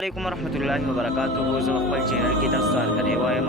علیکم ورحمۃ اللہ وبرکاتہ. زه خپل چینل کې تاسو ته هرکلی وایم.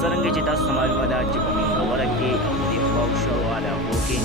څرنګه چې تاسو ته معلومه ده چې په منوره کې او په دې خواوشا علاقو کې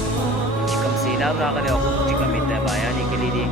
چې کوم سیلاب راغلی او چې کومې تباهیانې کړي دي،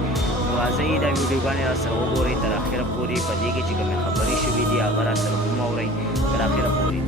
نو راځئ دا ویډیوګانې راسره وګورئ تر اخره پورې. په دې کې چې کومې خبرې شوي دي هغه راسره هم واورئ تر اخره پورې.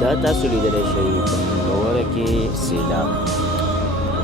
دا تاسو لیدلی شئ په منوره کې سیلاب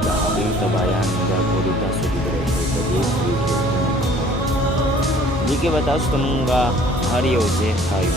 د هغوی تباهیان دا ټولې تاسو لیدلی شئ په دې ویډیو دې کې به تاسو ته مونږ هر یو ځای ښایو،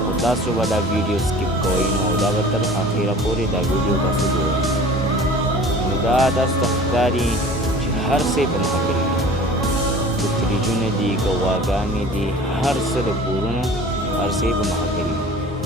خو تاسو به دا ویډیو سکپ کوئ، نو دا به تر اخره پورې دا ویډیو تاسو ګورئ. نو دا تاسو ته ښکاري چې هر څه به مخه کړي دي، فریجونه دي، ګواګانې دي، هر څه د کورونو هر څه به مخه کړي.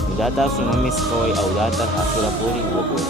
نو دا تاسو مه میس کوئ او دا تر اخره پورې وګورئ.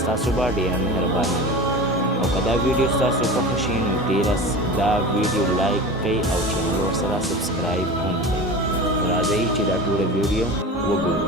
ستاسو به ډېره مهرباني وي. او که دا ویډیو ستاسو خوښه شي نو ډېره دا ویډیو لایک کړئ او چینل ورسره سبسکرایب هم کړئ. راځئ چې دا ټوله ویډیو وګورو.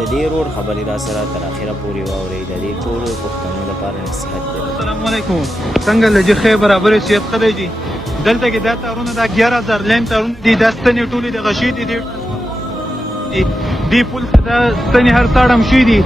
د دې روډ خبرې را سره تر اخره پورې واورئ. د دې ټولو پښتنو لپاره نصیحت دی. السلام علیکم. څنګه لږه خیر برابر صحت ښه دی جی. دلته کې دا تارونه دا 11000 لین تارونه دي، دا ستنې ټولې د غشي دي، دی پول دا ستنې هر ساړم شي دي.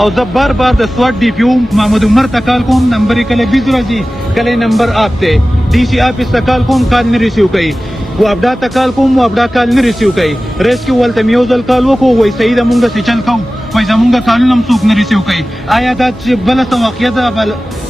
او زه بار بار د سوات ډي پی او محمد عمر ته کال کوم، نمبر یې کله بیز راځي کله نمبر آپ ته D C آفس ته کال کوم، کال نه ریسیو کوي. و ابدا ته کال کوم، و ابدا کال نه ریسیو کوي. ریسکیو ولته مې یو ځل کال وکړو، وایي صحیح ده مونږ داسې چل کوو، وایي زمونږ کالونه هم څوک نه ریسیو کوي. آیا دا چې بله څه واقعه ده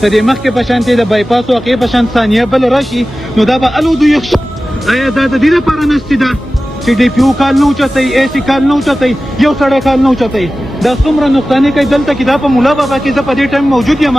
د دې مخکې په شانتې د بایپاس واقعې په شان ثانیه بله راشي نو دا به الودو یخ شي؟ آیا دا د دې لپاره نستې ده چې ډي پي او کال نه اوچتئ، اے سی کال نه اوچتئ، یو سړی کال نه اوچتئ؟ دا څومره نقصانې کوي. دلته کې دا په ملا بابا کې زه په دې ټایم موجود یم،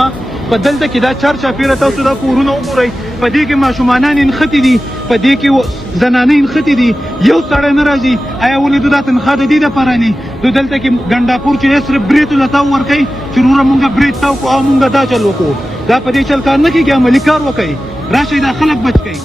په دلته کې دا چار چاپېره تاسو دا کورونه وګورئ. په دې کې ماشومانان نښتي دي، په دې کې زنانې نښتي دي، یو سړی نه راځي. آیا ولې دو دا تنخوا د دې دپاره نه دو دلته کې ګنډاپور چې صرف برید له تاو ورکوي چې وروره مونږ برید تاو کړو او مونږ دا چل وکړو؟ دا په دې چل کار نه کېږي، عملي کار وکړئ. راشئ دا خلک بچ کړئ.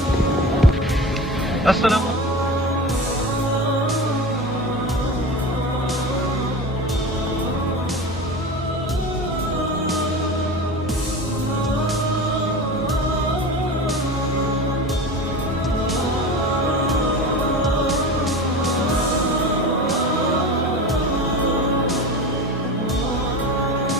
السلام